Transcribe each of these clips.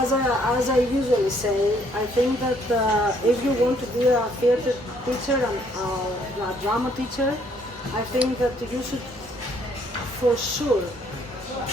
As I usually say, I think that if you want to be a theater teacher and a drama teacher, I think that you should for sure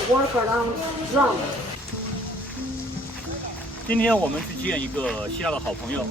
work around drama. 今天我们去见一个希腊的好朋友，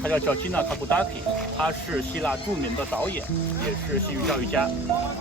他叫 Georgina Kakoudaki， 他是希腊著名的导演，也是戏剧教育家。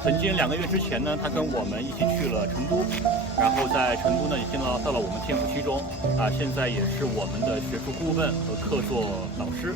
曾经2个月之前呢，他跟我们一起去了成都，然后在成都呢也见到了我们天府七中现在也是我们的学术顾问和客座老师。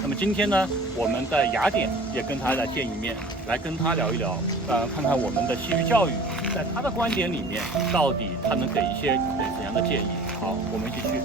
那么今天呢，我们在雅典也跟他来见一面，来跟他聊一聊，看看我们的戏剧教育在他的观点里面，到底他能给一些怎样的建议。好，我们一起去。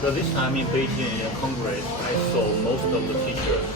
So this time in Beijing Congress, I saw most of the teachers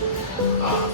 are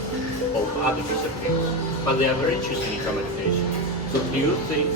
of other disciplines, but they are very interested in drama education. So do you think,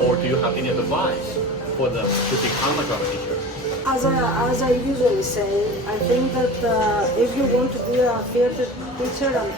or do you have any advice for them to become a drama teacher? As I usually say, I think that if you want to be a theater teacher and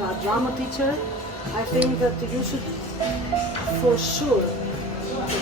a drama teacher, I think that you should for sure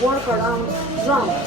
work around drama.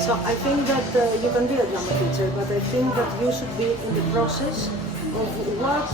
So I think that you can be a drama teacher, but I think that you should be in the process of what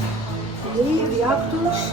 we, the actors,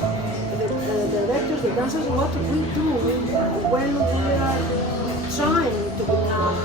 the directors, the dancers, what we do when we are trying to become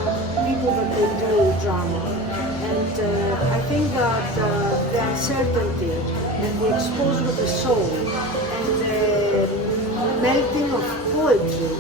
people that they do drama. And I think that the uncertainty and the exposure of the soul and the melting of poetry,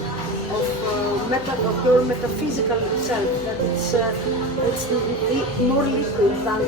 of your metaphysical self, that it's more liquid than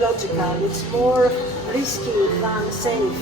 logical, it's more risky than safe.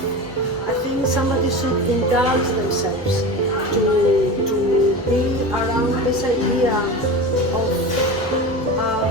I think somebody should indulge themselves to be around this idea of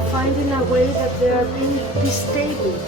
finding a way that they are being disabled,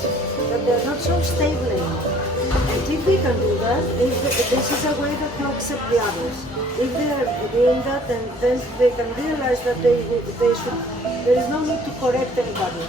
that they are not so stable anymore. And if they can do that, this is a way that you accept the others. If they are doing that, then they can realize that there is no need to correct anybody,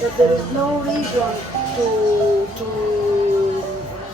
that there is no reason to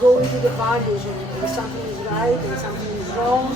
go into the values of something is right and something is wrong,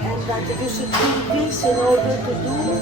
and that you should do this in order to do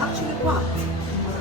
actually what?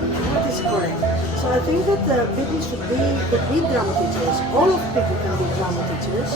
What is correct? So I think that people could be drama teachers. All of people can be drama teachers,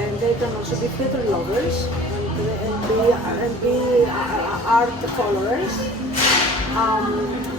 and they can also be theatre lovers and be art followers.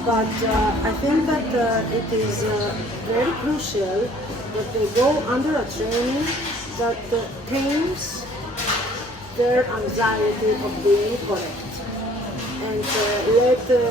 But I think that it is very crucial that they go under a training that tames their anxiety of being correct, and let the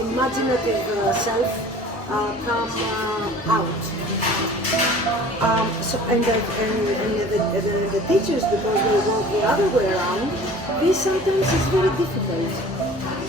imaginative self come out. And the teachers, because they work the other way around, this sometimes is very difficult,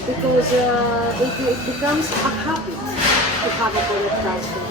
because it becomes a habit to have a correct answer.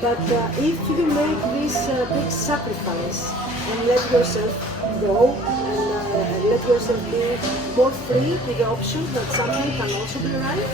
But if you make this big sacrifice and let yourself go and let yourself be more free to the option that something can also be right,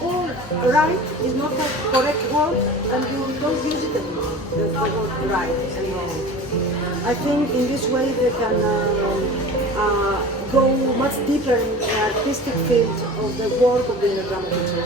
or right is not a correct word and you don't use it anymore, the word right and wrong. I think in this way they can go much deeper in the artistic field of the work of being a drama teacher.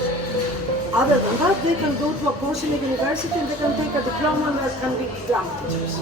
Other than that, they can go to a course in a university and they can take a diploma and they can be drama teachers.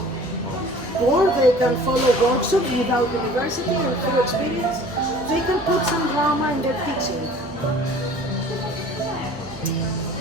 Or they can follow workshops without university and through experience. They can put some drama in their teaching.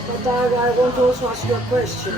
But I want to also ask you a question.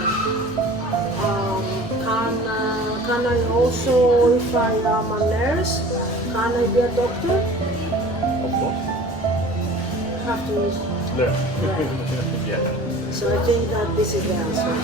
Can I also, if I am a nurse, can I be a doctor? Of course. Have to learn. Yeah. So I think that this is the answer.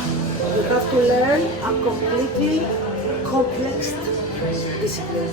You have to learn a completely complex discipline.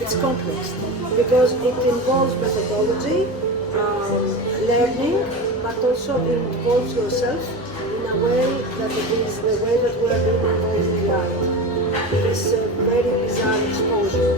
It's complex because it involves methodology, learning, but also it involves yourself in a way that it is the way that we are being involved in the art. It is a very bizarre exposure.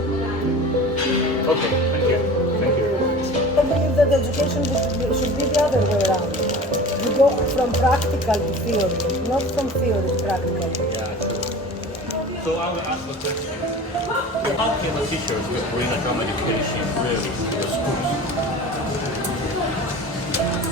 Okay, thank you. Thank you. I believe that education should be the other way around. You go from practical to theory, not from theory to practical. Yeah, true. So I will ask a question. How can the teachers bring a drama education really to the schools?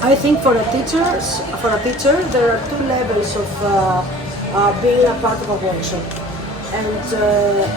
I think for a teacher, there are two levels of being a part of a workshop, and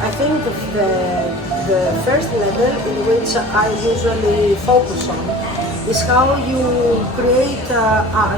I think the first level in which I usually focus on is how you create,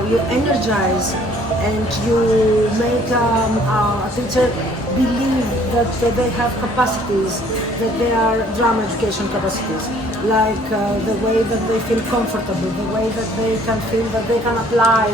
you energize, and you make a teacher believe that they have capacities, that they are drama education capacities, like the way that they feel comfortable, the way that they can feel that they can apply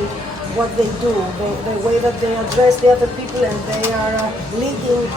what they do, the way that they address the other people and they are leading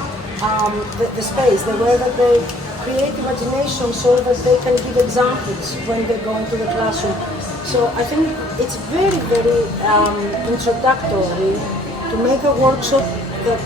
the space, the way that they create imagination so that they can give examples when they go into the classroom. So I think it's very, very introductory to make a workshop that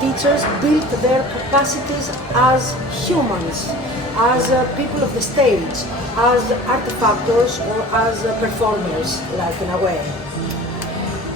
teachers build their capacities as humans, as people of the stage, as artifactors or as performers, like in a way.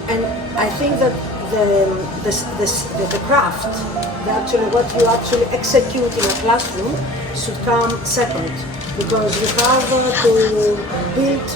And I think that the craft, what you actually execute in a classroom, should come second, because you have to build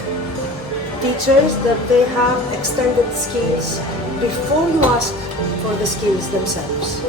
teachers that they have extended skills before you ask for the skills themselves.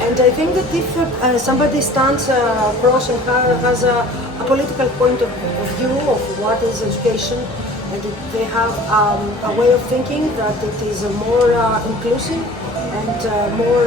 And I think that if somebody stands across and has a political point of view of what is education, and they have a way of thinking that it is more inclusive and more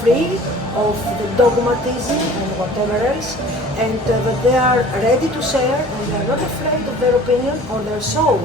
free of the dogmatism and whatever else, and that they are ready to share and they are not afraid of their opinion or their soul,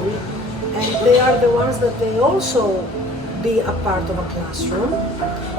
and they are the ones that they also be a part of a classroom.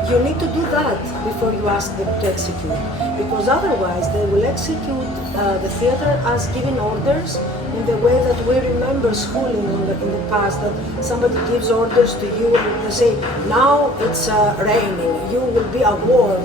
You need to do that before you ask them to execute, because otherwise they will execute the theater as giving orders in the way that we remember schooling in the past, that somebody gives orders to you and they say, now it's raining, you will be a worm.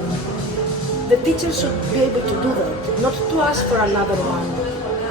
The teacher should be able to do that, not to ask for another one,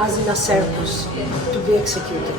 as in a circus, to be executed.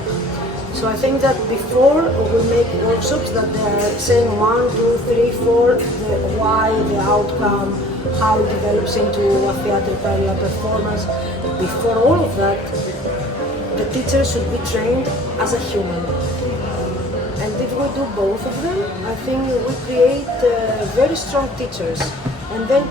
So I think that before we make workshops that they are saying 1, 2, 3, 4, the why, the outcome, how it develops into a theatrical performance, before all of that, the teacher should be trained as a human. And if we do both of them, I think we create very strong teachers. And then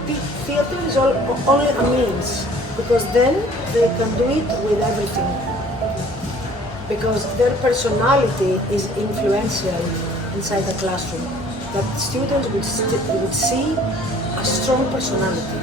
theater is only a means, because then they can do it with everything. Because their personality is influential inside the classroom. That students would see a strong personality.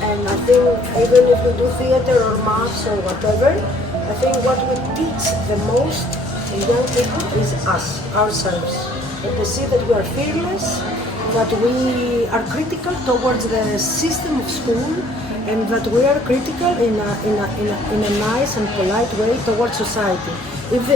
And I think even if we do theater or maths or whatever, I think what we teach the most in young people is us, ourselves. That they see that we are fearless, that we are critical towards the system of school, and that we are critical in a nice and polite way towards society. If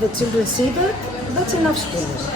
the children see that, that's enough schools.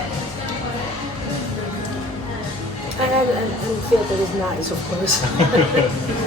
And theater is nice, of course.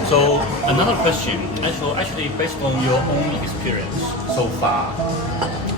So another question, actually based on your own experience so far,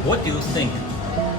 what do you think?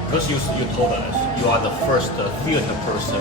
Because you told us you are the first theater person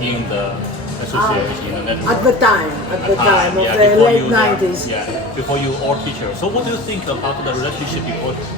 in the association, in the network. At the time of the late 90s. Yeah, before you all teachers. So what do you think about the relationship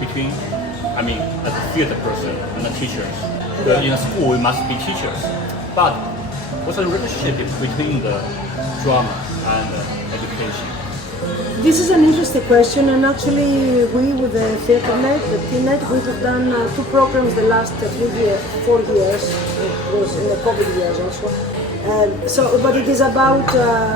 between, as a theater person and the teachers? Yeah. In a school, we must be teachers. But what's the relationship between the drama and education? This is an interesting question, and actually we with the TheatreNet, the TNet, we have done 2 programs the last 4 years. It was in the COVID years also. But it is about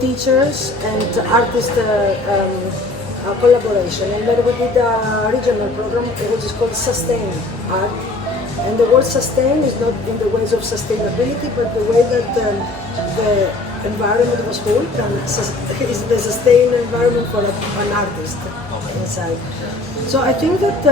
teachers and artist collaboration. And then we did a regional program which is called Sustain Art. And the word sustain is not in the ways of sustainability, but the way that the environment of a school is the sustained environment for an artist inside. So I think that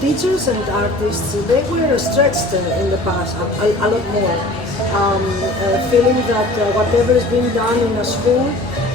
teachers and artists, they were stretched in the past a lot more, feeling that whatever is being done in a school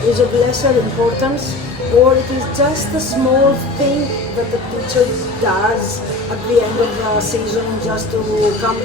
is of lesser importance, or it is just a small thing that the teacher does at the end of the season just to come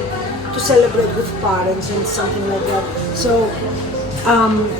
to celebrate with parents and something like that. So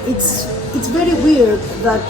it's very weird that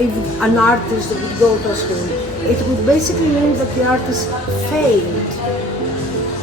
if an artist would go to school, it would basically mean that the artist failed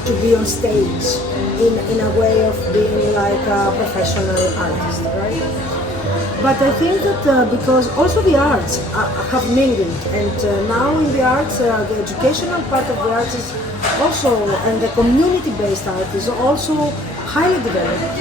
to be on stage in a way of being like a professional artist, right? But I think that because also the arts have mingled, and now in the arts, the educational part of the arts is also, and the community-based art is also highly developed.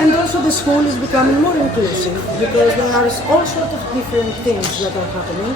And also the school is becoming more inclusive because there are all sorts of different things that are happening.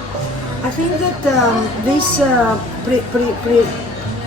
I think that this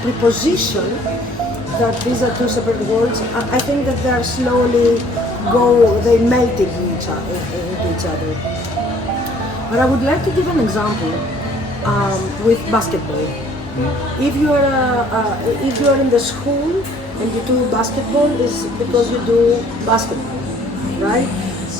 preposition that these are two separate worlds, I think that they are slowly they melt into each other. But I would like to give an example with basketball. If you are in the school and you do basketball, is because you do basketball, right?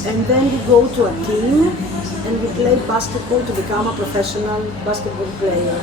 And then you go to a team and you play basketball to become a professional basketball player.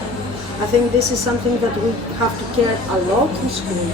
I think this is something that we have to care a lot in school.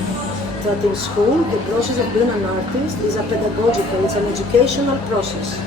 That in school, the process of being an artist is a pedagogical, it's an educational process.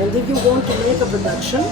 And if you want to make a production,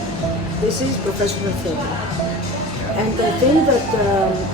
this is professional theater. And I think that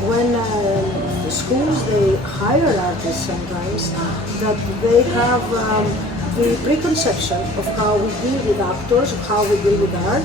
when the schools, they hire artists sometimes, that they have the preconception of how we deal with actors, of how we deal with art,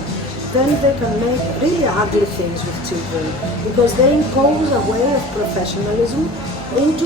then they can make really ugly things with children because they impose a way of professionalism into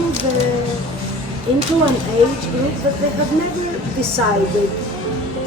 an age group that they have never decided.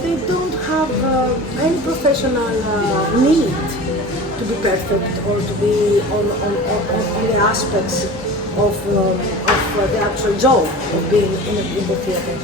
They don't have any professional need to be perfect or to be on the aspects of the actual job of being in the theater.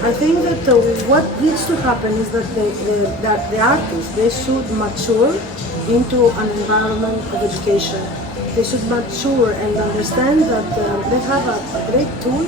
I think that what needs to happen is that the artists, they should mature into an environment of education. They should mature and understand that they have a great tool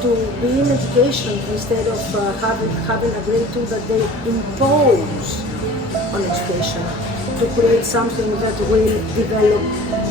to be in education instead of having a great tool that they impose on education to create something that will develop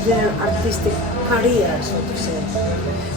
their artistic career, so to say.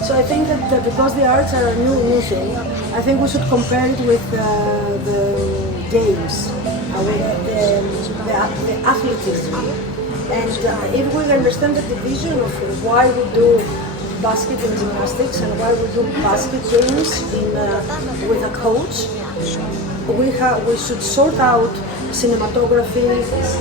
So I think that because the arts are a new thing, I think we should compare it with the games, with the athleticism. And if we understand the division of why we do basket and gymnastics and why we do basket games with a coach, we should sort out cinematography,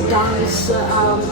dance,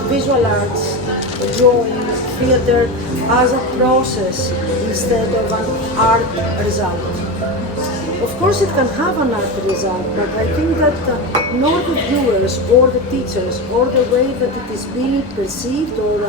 visual arts, drawing, theater as a process instead of an art result. Of course it can have an art result, but I think that not the viewers or the teachers or the way that it is being perceived or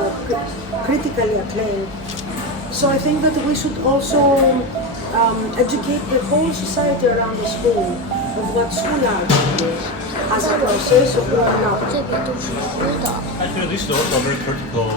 critically acclaimed. So I think that we should also educate the whole society around the school of what school art is as a process of growing up. Actually, this is also a very critical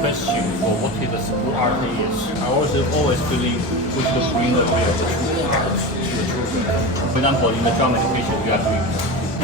question for what the school art is. I always believe we should bring a bit of the true art to the children. For example, in the drama education we are doing,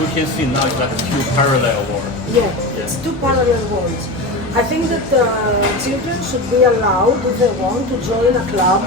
we can see now it's like two parallel worlds. Yeah, it's two parallel worlds. I think that children should be allowed, if they want, to join a club,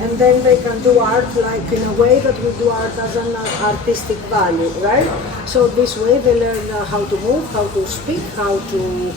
and then they can do art like in a way that we do art as an artistic value, right? So this way they learn how to move, how to speak, how to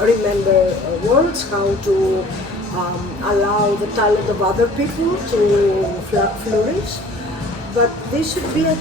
remember words, how to allow the talent of other people to flourish. But this should be a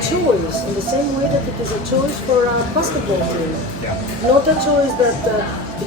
choice in the same way that it is a choice for a basketball team. Yeah. Not a choice that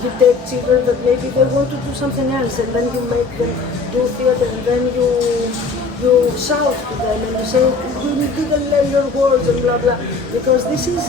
you take children that maybe they want to do something else and then you make them do theater and then you shout to them and you say, you didn't learn your words and blah blah, because this is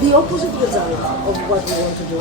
the opposite result of what we want to do.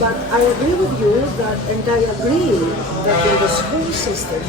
But I agree with you that, and I agree that in the school system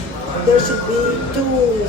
there should be two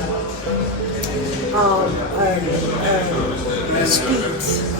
speeds.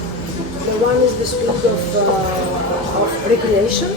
The one is the speed of recreation,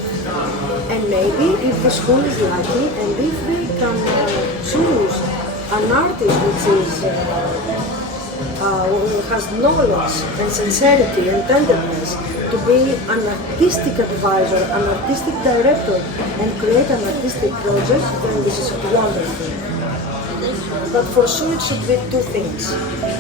and maybe if the school is lucky and if they can choose an artist which has knowledge and sincerity and tenderness to be an artistic advisor, an artistic director, and create an artistic project, then this is wonderful. but for sure it should be two things.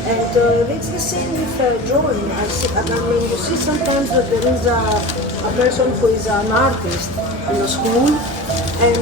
And it's the same with drawing. I mean, you see sometimes that there is a person who is an artist in a school, and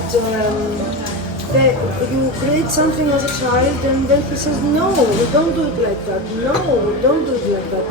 you create something as a child, and then he says, no, we don't do it like that. No, we don't do it like that.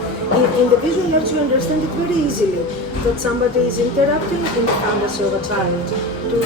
In the visual arts, you understand it very easily that somebody is interrupting in the fantasy of a child to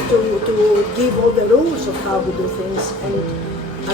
give all the rules of how we do things. And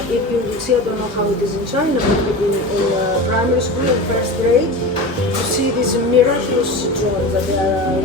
if you see, I don't know how it is in China, but in primary school and first grade, you see these miraculous drawings that they are,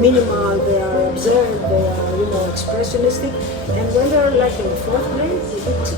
minimal, they are absurd, they are, expressionistic. And when they are like in the fourth grade,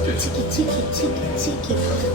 they do tiki,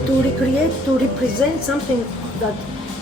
to recreate, to represent something that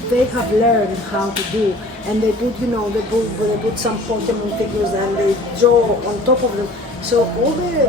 they have learned how to do. And they put, they put some Pokemon figures and they draw on top of them. So all the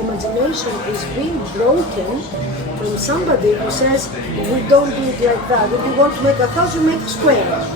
imagination is being broken from somebody who says, we don't do it like that. If you want to make a house, you make a square.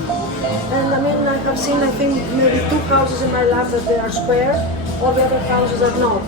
And I mean, I have seen, I think, maybe 2 houses in my life that they are square, all the other houses are not.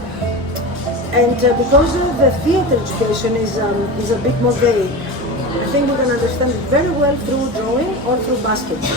And because the theater education is a bit more vague, I think you can understand it very well through drawing or through baskets.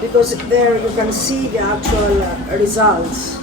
Because there you can see the actual results.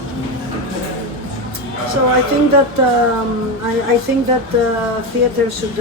So I think that theater should.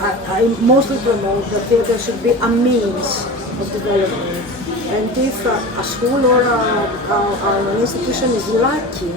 I mostly promote that theater should be a means of development. And if a school or an institution is lucky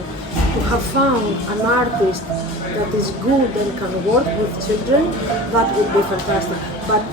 to have found an artist that is good and can work with children, that would be fantastic. But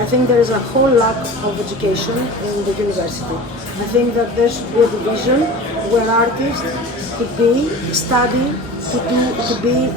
I think there is a whole lack of education in the university. I think that there should be a division where artists could be studying to be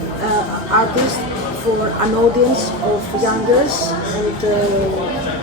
artists for an audience of youngers and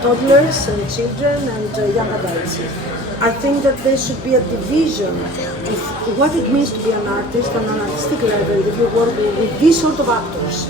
toddlers and children and young adults. I think that there should be a division of what it means to be an artist on an artistic level if you work with these sort of actors,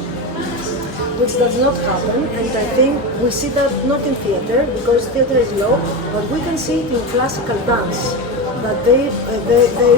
which does not happen, and I think we see that not in theater, because theater is low, but we can see it in classical dance, that they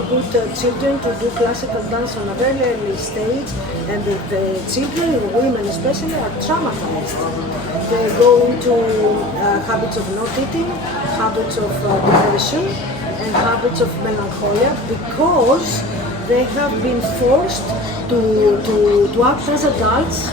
put children to do classical dance on a very early stage, and the children, the women especially, are traumatized. They go into habits of not eating, habits of depression, and habits of melancholia, because they have been forced to act as adults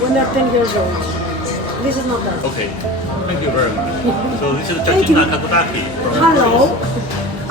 when they're 10 years old. This is not that. Okay, thank you very much. So this is Georgina Kakoudaki. Hello,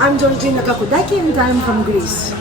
I'm Georgina Kakoudaki and I'm from Greece.